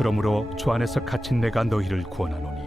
그러므로 주 안에서 갇힌 내가 너희를 구원하노니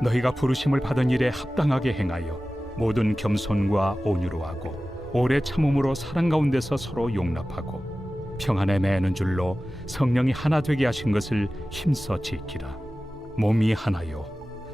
너희가 부르심을 받은 일에 합당하게 행하여 모든 겸손과 온유로 하고 오래 참음으로 사랑 가운데서 서로 용납하고 평안에 매는 줄로 성령이 하나 되게 하신 것을 힘써 지키라. 몸이 하나요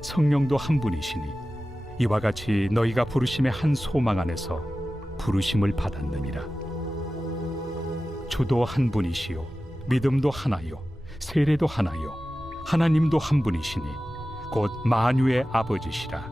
성령도 한 분이시니 이와 같이 너희가 부르심의 한 소망 안에서 부르심을 받았느니라. 주도 한 분이시요 믿음도 하나요 세례도 하나요 하나님도 한 분이시니 곧 만유의 아버지시라.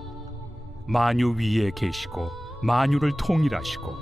만유 위에 계시고 만유를 통일하시고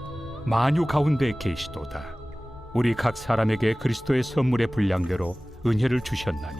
만유 가운데 계시도다. 우리 각 사람에게 그리스도의 선물의 분량대로 은혜를 주셨나니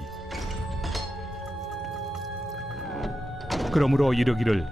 그러므로 이르기를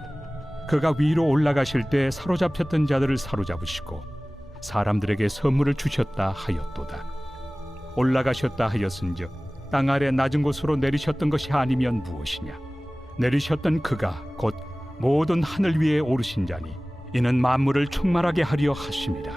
그가 위로 올라가실 때 사로잡혔던 자들을 사로잡으시고 사람들에게 선물을 주셨다 하였도다. 올라가셨다 하였은즉 땅 아래 낮은 곳으로 내리셨던 것이 아니면 무엇이냐. 내리셨던 그가 곧 모든 하늘 위에 오르신 자니 이는 만물을 충만하게 하려 하심이라.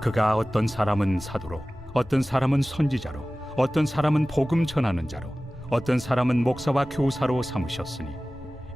그가 어떤 사람은 사도로 어떤 사람은 선지자로 어떤 사람은 복음 전하는 자로 어떤 사람은 목사와 교사로 삼으셨으니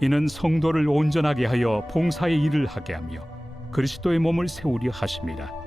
이는 성도를 온전하게 하여 봉사의 일을 하게 하며 그리스도의 몸을 세우려 하심이라.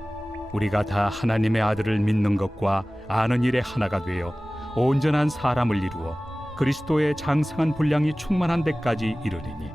우리가 다 하나님의 아들을 믿는 것과 아는 일에 하나가 되어 온전한 사람을 이루어 그리스도의 장성한 분량이 충만한 데까지 이르리니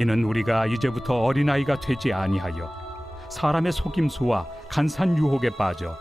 이는 우리가 이제부터 어린아이가 되지 아니하여 사람의 속임수와 간산 유혹에 빠져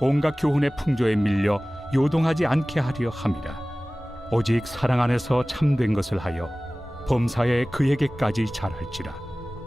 온갖 교훈의 풍조에 밀려 요동하지 않게 하려 함이라. 오직 사랑 안에서 참된 것을 하여 범사에 그에게까지 잘할지라.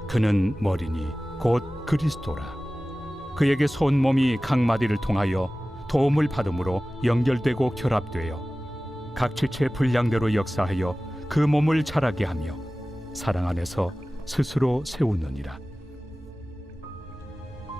그는 머리니 곧 그리스도라. 그에게 온 몸이 각 마디를 통하여 도움을 받음으로 연결되고 결합되어 각 지체의 분량대로 역사하여 그 몸을 자라게 하며 사랑 안에서 스스로 세우느니라.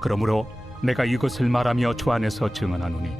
그러므로 내가 이것을 말하며 주 안에서 증언하노니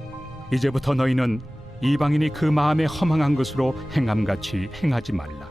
이제부터 너희는 이방인이 그 마음에 허망한 것으로 행함같이 행하지 말라.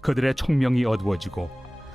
그들의 총명이 어두워지고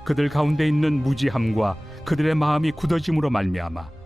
그들 가운데 있는 무지함과 그들의 마음이 굳어짐으로 말미암아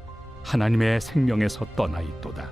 하나님의 생명에서 떠나 있도다.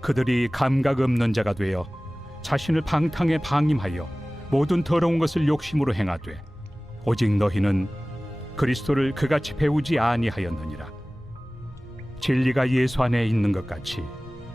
그들이 감각 없는 자가 되어 자신을 방탕에 방임하여 모든 더러운 것을 욕심으로 행하되 오직 너희는 그리스도를 그같이 배우지 아니하였느니라. 진리가 예수 안에 있는 것 같이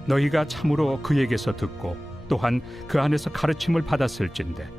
너희가 참으로 그에게서 듣고 또한 그 안에서 가르침을 받았을진데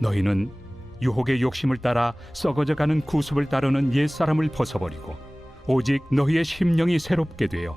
너희는 유혹의 욕심을 따라 썩어져가는 구습을 따르는 옛사람을 벗어버리고 오직 너희의 심령이 새롭게 되어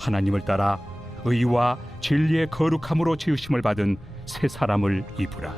하나님을 따라 의와 진리의 거룩함으로 지으심을 받은 새 사람을 입으라.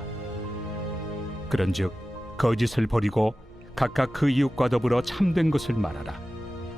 그런즉 거짓을 버리고 각각 그 이웃과 더불어 참된 것을 말하라.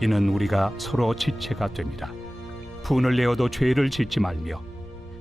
이는 우리가 서로 지체가 됨이라. 분을 내어도 죄를 짓지 말며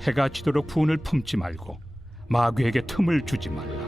해가 지도록 분을 품지 말고 마귀에게 틈을 주지 말라.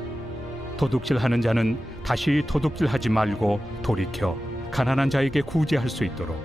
도둑질하는 자는 다시 도둑질하지 말고 돌이켜 가난한 자에게 구제할 수 있도록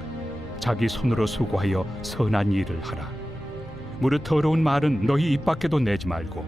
자기 손으로 수고하여 선한 일을 하라. 무릇 더러운 말은 너희 입 밖에도 내지 말고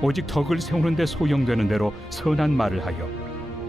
오직 덕을 세우는 데 소용되는 대로 선한 말을 하여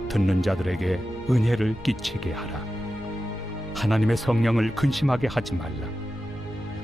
듣는 자들에게 은혜를 끼치게 하라. 하나님의 성령을 근심하게 하지 말라.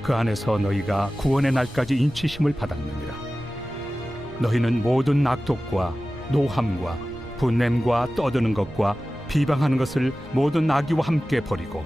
그 안에서 너희가 구원의 날까지 인치심을 받았느니라. 너희는 모든 악독과 노함과 분냄과 떠드는 것과 비방하는 것을 모든 악의와 함께 버리고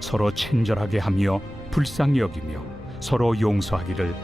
서로 친절하게 하며 불쌍히 여기며 서로 용서하기를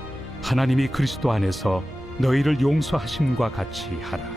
하나님이 그리스도 안에서 너희를 용서하심과 같이 하라.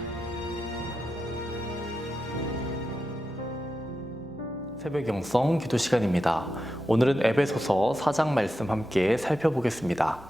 새벽 영성 기도 시간입니다. 오늘은 에베소서 4장 말씀 함께 살펴보겠습니다.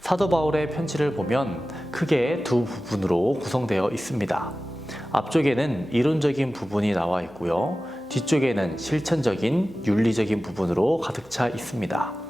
사도 바울의 편지를 보면 크게 두 부분으로 구성되어 있습니다. 앞쪽에는 이론적인 부분이 나와 있고요. 뒤쪽에는 실천적인 윤리적인 부분으로 가득 차 있습니다.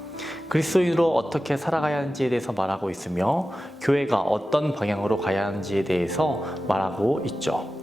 그리스도인으로 어떻게 살아가야 하는지에 대해서 말하고 있으며 교회가 어떤 방향으로 가야 하는지에 대해서 말하고 있죠.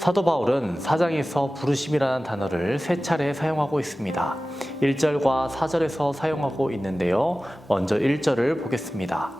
사도 바울은 4장에서 부르심이라는 단어를 3차례 사용하고 있습니다. 1절과 4절에서 사용하고 있는데요. 먼저 1절을 보겠습니다.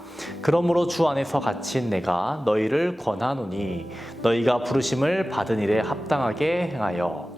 그러므로 주 안에서 갇힌 내가 너희를 권하노니 너희가 부르심을 받은 일에 합당하게 행하여.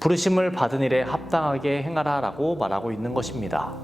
부르심을 받은 일에 합당하게 행하라 라고 말하고 있는 것입니다.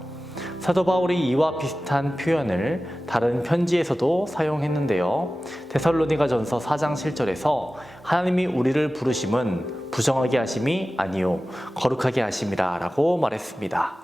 사도 바울이 이와 비슷한 표현을 다른 편지에서도 사용했는데요. 데살로니가전서 4장 7절에서 하나님이 우리를 부르심은 부정하게 하심이 아니요 거룩하게 하심이라 라고 말했습니다.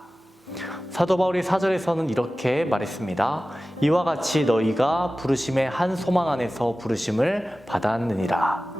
사도 바울이 4절에서는 이렇게 말했습니다. 이와 같이 너희가 부르심의 한 소망 안에서 부르심을 받았느니라.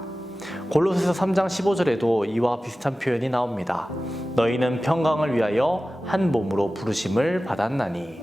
골로새서 3장 15절에도 이와 비슷한 표현이 나옵니다. 너희는 평강을 위하여 한 몸으로 부르심을 받았나니.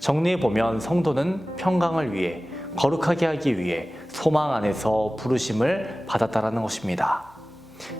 정리해보면 성도는 평강을 위해, 거룩하게 하기 위해 소망 안에서 부르심을 받았다라는 것입니다.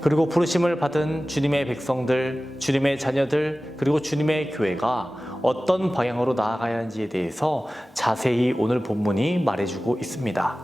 그리고 부르심을 받은 주님의 백성들, 주님의 자녀들, 그리고 주님의 교회가 어떤 방향으로 나아가야 하는지에 대해서 자세히 오늘 본문이 말해주고 있습니다.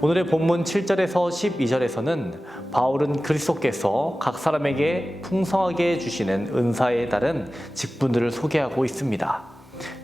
오늘의 본문 7절에서 12절에서는 바울은 그리스도께서 각 사람에게 풍성하게 주시는 은사에 따른 직분들을 소개하고 있습니다.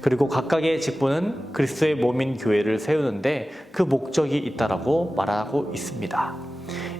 그리고 각각의 직분은 그리스도의 몸인 교회를 세우는데 그 목적이 있다라고 말하고 있습니다.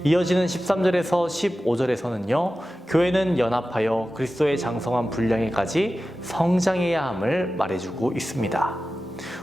이어지는 13절에서 15절에서는요, 교회는 연합하여 그리스도의 장성한 분량에까지 성장해야 함을 말해주고 있습니다.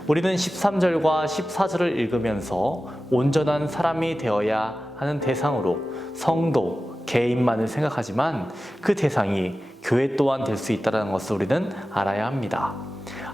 우리는 13절과 14절을 읽으면서 온전한 사람이 되어야 하는 대상으로 성도, 개인만을 생각하지만 그 대상이 교회 또한 될 수 있다는 것을 우리는 알아야 합니다.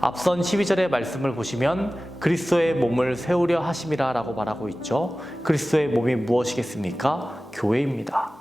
앞선 12절의 말씀을 보시면 그리스도의 몸을 세우려 하심이라 라고 말하고 있죠. 그리스도의 몸이 무엇이겠습니까? 교회입니다.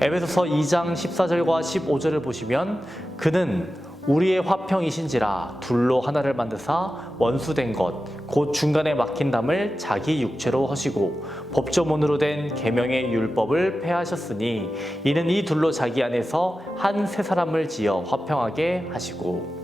에베소서 2장 14절과 15절을 보시면 그는 우리의 화평이신지라 둘로 하나를 만드사 원수된 것 곧 중간에 막힌 담을 자기 육체로 하시고 법조문으로 된 계명의 율법을 폐하셨으니 이는 이 둘로 자기 안에서 한 새 사람을 지어 화평하게 하시고.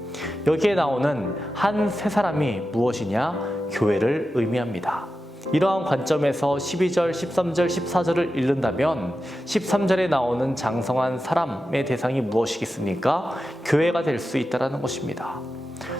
여기에 나오는 한 새 사람이 무엇이냐? 교회를 의미합니다. 이러한 관점에서 12절, 13절, 14절을 읽는다면 13절에 나오는 장성한 사람의 대상이 무엇이겠습니까? 교회가 될 수 있다는 것입니다.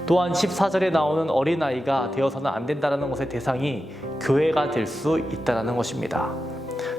또한 14절에 나오는 어린아이가 되어서는 안 된다는 것의 대상이 교회가 될 수 있다는 것입니다.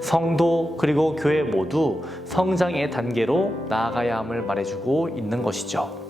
성도 그리고 교회 모두 성장의 단계로 나아가야 함을 말해주고 있는 것이죠.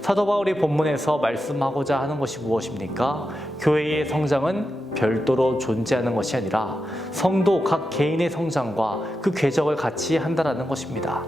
사도 바울이 본문에서 말씀하고자 하는 것이 무엇입니까? 교회의 성장은 별도로 존재하는 것이 아니라 성도 각 개인의 성장과 그 궤적을 같이 한다는 것입니다.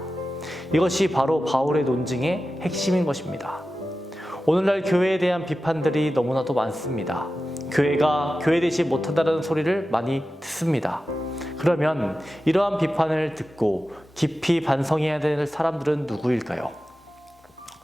이것이 바로 바울의 논증의 핵심인 것입니다. 오늘날 교회에 대한 비판들이 너무나도 많습니다. 교회가 교회되지 못한다는 소리를 많이 듣습니다. 그러면 이러한 비판을 듣고 깊이 반성해야 될 사람들은 누구일까요?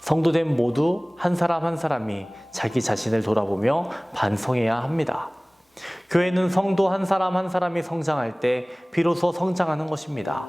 성도된 모두 한 사람 한 사람이 자기 자신을 돌아보며 반성해야 합니다. 교회는 성도 한 사람 한 사람이 성장할 때 비로소 성장하는 것입니다.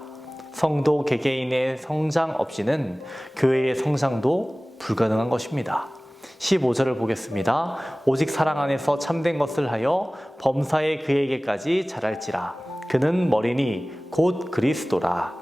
성도 개개인의 성장 없이는 교회의 성장도 불가능한 것입니다. 15절을 보겠습니다. 오직 사랑 안에서 참된 것을 하여 범사에 그에게까지 자랄지라. 그는 머리니 곧 그리스도라.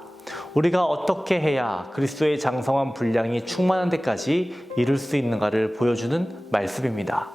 우리가 어떻게 해야 그리스도의 장성한 분량이 충만한 데까지 이룰 수 있는가를 보여주는 말씀입니다.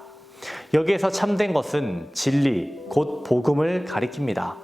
여기에서 참된 것은 진리, 곧 복음을 가리킵니다.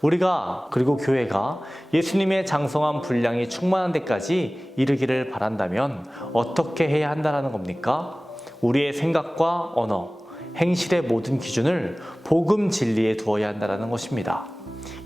우리가 그리고 교회가 예수님의 장성한 분량이 충만한 데까지 이르기를 바란다면 어떻게 해야 한다는 겁니까? 우리의 생각과 언어, 행실의 모든 기준을 복음 진리에 두어야 한다는 것입니다.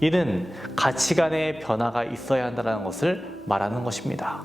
이는 가치관의 변화가 있어야 한다는 것을 말하는 것입니다.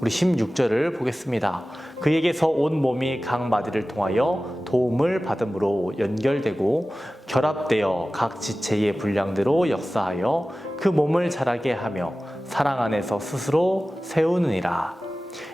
우리 16절을 보겠습니다. 그에게서 온 몸이 각 마디를 통하여 도움을 받음으로 연결되고 결합되어 각 지체의 분량대로 역사하여 그 몸을 자라게 하며 사랑 안에서 스스로 세우느니라.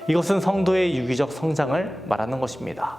이것은 성도의 유기적 성장을 말하는 것입니다.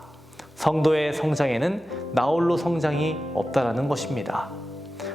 성도의 성장에는 나홀로 성장이 없다라는 것입니다.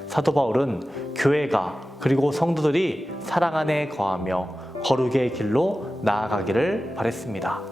사도 바울은 교회가 그리고 성도들이 사랑 안에 거하며 거룩의 길로 나아가기를 바랬습니다.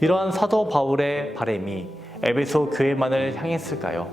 이러한 사도 바울의 바람이 에베소 교회만을 향했을까요?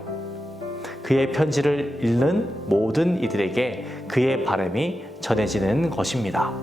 그의 편지를 읽는 모든 이들에게 그의 바람이 전해지는 것입니다.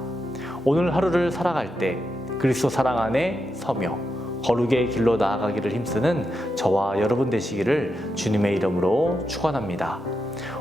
오늘 하루를 살아갈 때 그리스도 사랑 안에 서며 거룩의 길로 나아가기를 힘쓰는 저와 여러분 되시기를 주님의 이름으로 축원합니다.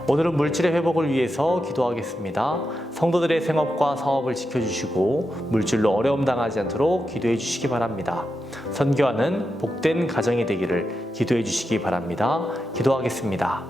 오늘은 물질의 회복을 위해서 기도하겠습니다. 성도들의 생업과 사업을 지켜주시고 물질로 어려움 당하지 않도록 기도해 주시기 바랍니다. 선교하는 복된 가정이 되기를 기도해 주시기 바랍니다. 기도하겠습니다.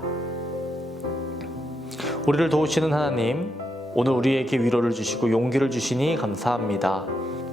우리를 도우시는 하나님, 오늘 우리에게 위로를 주시고 용기를 주시니 감사합니다.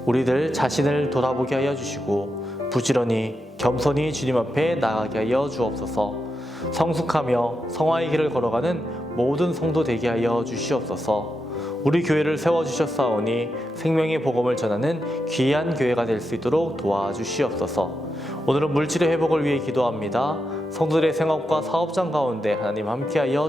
우리들 자신을 돌아보게 하여 주시고 부지런히 겸손히 주님 앞에 나아가게 하여 주옵소서. 성숙하며 성화의 길을 걸어가는 모든 성도 되게 하여 주시옵소서. 우리 교회를 세워주셨사오니 생명의 복음을 전하는 귀한 교회가 될 수 있도록 도와주시옵소서. 오늘은 물질의 회복을 위해 기도합니다. 성도들의 생업과 사업장 가운데 하나님 함께하여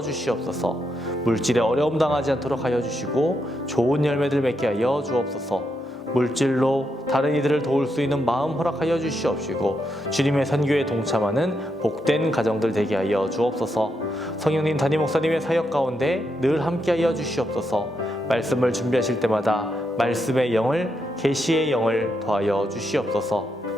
주시옵소서. 물질에 어려움 당하지 않도록 하여 주시고 좋은 열매들 맺게 하여 주옵소서. 물질로 다른 이들을 도울 수 있는 마음 허락하여 주시옵시고 주님의 선교에 동참하는 복된 가정들 되게 하여 주옵소서. 성령님 담임 목사님의 사역 가운데 늘 함께하여 주시옵소서. 말씀을 준비하실 때마다 말씀의 영을, 계시의 영을 더하여 주시옵소서.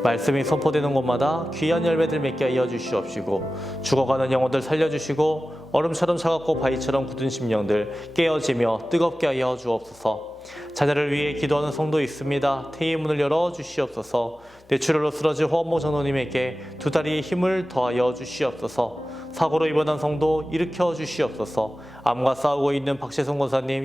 말씀이 선포되는 곳마다 귀한 열매들 맺게 하여 주시옵시고 죽어가는 영혼들 살려주시고 얼음처럼 차갑고 바위처럼 굳은 심령들 깨어지며 뜨겁게 하여 주옵소서. 자녀를 위해 기도하는 성도 있습니다. 태의 문을 열어 주시옵소서. 뇌출혈로 쓰러진 호원모 전호님에게 두 다리의 힘을 더하여 주시옵소서. 사고로 입원한 성도 일으켜 주시옵소서. 암과 싸우고 있는 박재성 권사님,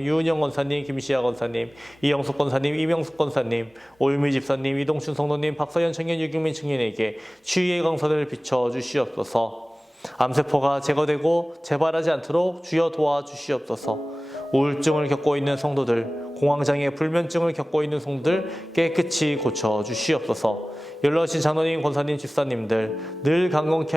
유은영 권사님, 김시아 권사님, 이영숙 권사님, 이명숙 권사님, 오유미 집사님, 이동춘 성도님, 박서연 청년, 유경민 청년에게 치유의 강선을 비춰 주시옵소서. 암세포가 제거되고 재발하지 않도록 주여 도와주시옵소서. 우울증을 겪고 있는 성도들, 공황장애 불면증을 겪고 있는 성도들 깨끗이 고쳐주시옵소서. 연로하신 장로님, 권사님, 집사님들 늘 강건케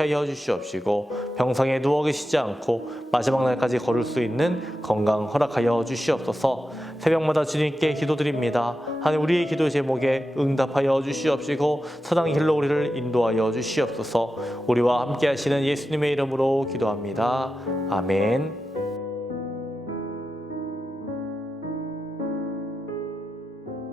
하여 주시옵시고 병상에 누워 계시지 않고 마지막 날까지 걸을 수 있는 건강 허락하여 주시옵소서. 새벽마다 주님께 기도드립니다. 하나님 우리의 기도 제목에 응답하여 주시옵시고 선한 길로 우리를 인도하여 주시옵소서. 우리와 함께 하시는 예수님의 이름으로 기도합니다. 아멘.